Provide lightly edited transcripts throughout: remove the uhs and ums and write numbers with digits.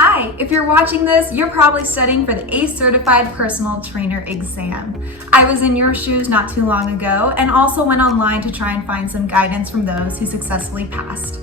Hi, if you're watching this, you're probably studying for the ACE Certified Personal Trainer exam. I was in your shoes not too long ago and also went online to try and find some guidance from those who successfully passed.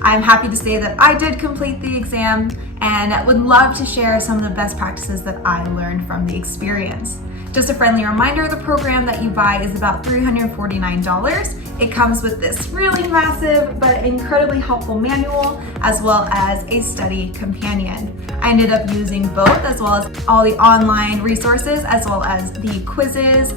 I'm happy to say that I did complete the exam and would love to share some of the best practices that I learned from the experience. Just a friendly reminder, the program that you buy is about $349. It comes with this really massive but incredibly helpful manual as well as a study companion. I ended up using both as well as all the online resources as well as the quizzes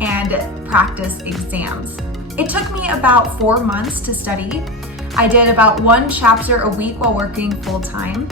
and practice exams. It took me about 4 months to study. I did about 1 chapter a week while working full-time.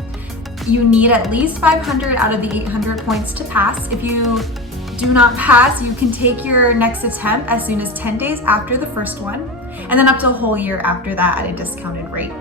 You need at least 500 out of the 800 points to pass. If you do not pass, you can take your next attempt as soon as 10 days after the first one, and then up to a whole year after that at a discounted rate.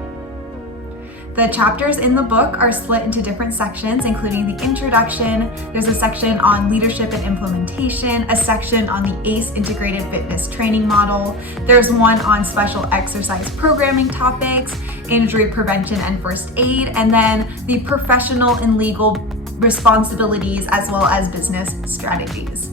The chapters in the book are split into different sections, including the introduction. There's a section on leadership and implementation, a section on the ACE integrated fitness training model. There's one on special exercise programming topics, injury prevention and first aid, and then the professional and legal responsibilities as well as business strategies.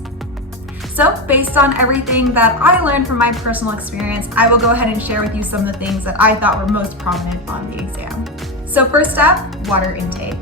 So based on everything that I learned from my personal experience, I will go ahead and share with you some of the things that I thought were most prominent on the exam. So first up, water intake.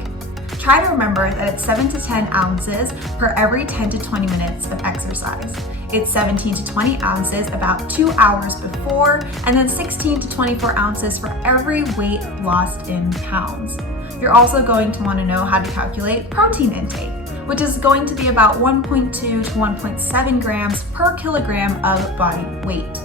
Try to remember that it's 7 to 10 ounces per every 10 to 20 minutes of exercise. It's 17 to 20 ounces about 2 hours before, and then 16 to 24 ounces for every weight lost in pounds. You're also going to want to know how to calculate protein intake, which is going to be about 1.2 to 1.7 grams per kilogram of body weight.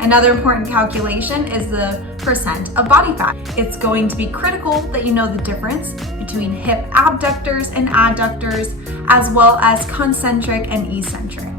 Another important calculation is the percent of body fat. It's going to be critical that you know the difference between hip abductors and adductors, as well as concentric and eccentric.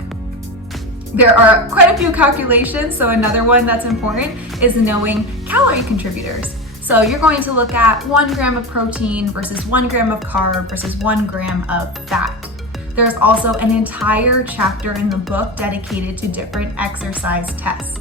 There are quite a few calculations, so another one that's important is knowing calorie contributors. So you're going to look at 1 gram of protein versus 1 gram of carb versus 1 gram of fat. There's also an entire chapter in the book dedicated to different exercise tests.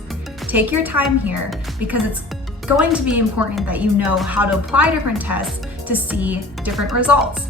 Take your time here because it's going to be important that you know how to apply different tests to see different results.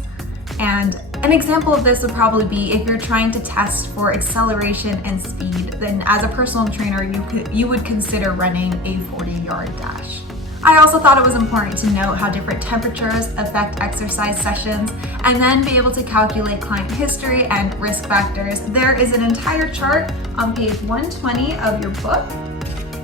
And an example of this would probably be if you're trying to test for acceleration and speed, then as a personal trainer, you would consider running a 40-yard dash. I also thought it was important to note how different temperatures affect exercise sessions and then be able to calculate client history and risk factors. There is an entire chart on page 120 of your book,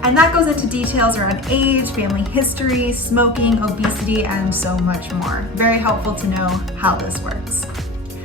and that goes into details around age, family history, smoking, obesity, and so much more. Very helpful to know how this works.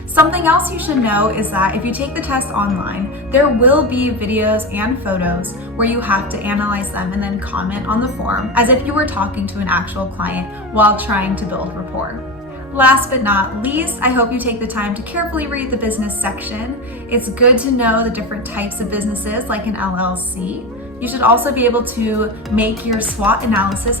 Something else you should know is that if you take the test online, there will be videos and photos where you have to analyze them and then comment on the form as if you were talking to an actual client while trying to build rapport. Last but not least, I hope you take the time to carefully read the business section. It's good to know the different types of businesses like an LLC. You should also be able to make your SWOT analysis,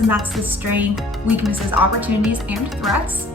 and that's the strengths, weaknesses, opportunities, and threats.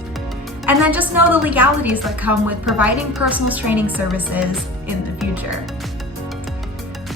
And then just know the legalities that come with providing personal training services in the future.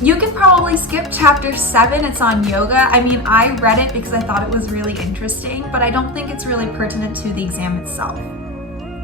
You can probably skip chapter 7, it's on yoga. I mean, I read it because I thought it was really interesting, but I don't think it's really pertinent to the exam itself.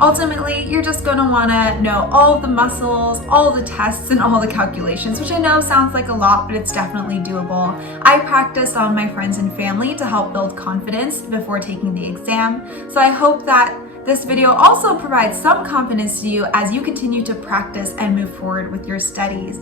Ultimately, you're just going to want to know all of the muscles, all the tests, and all the calculations, which I know sounds like a lot, but it's definitely doable. I practiced on my friends and family to help build confidence before taking the exam, so I hope that this video also provides some confidence to you as you continue to practice and move forward with your studies.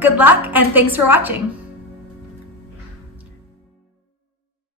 Good luck, and thanks for watching.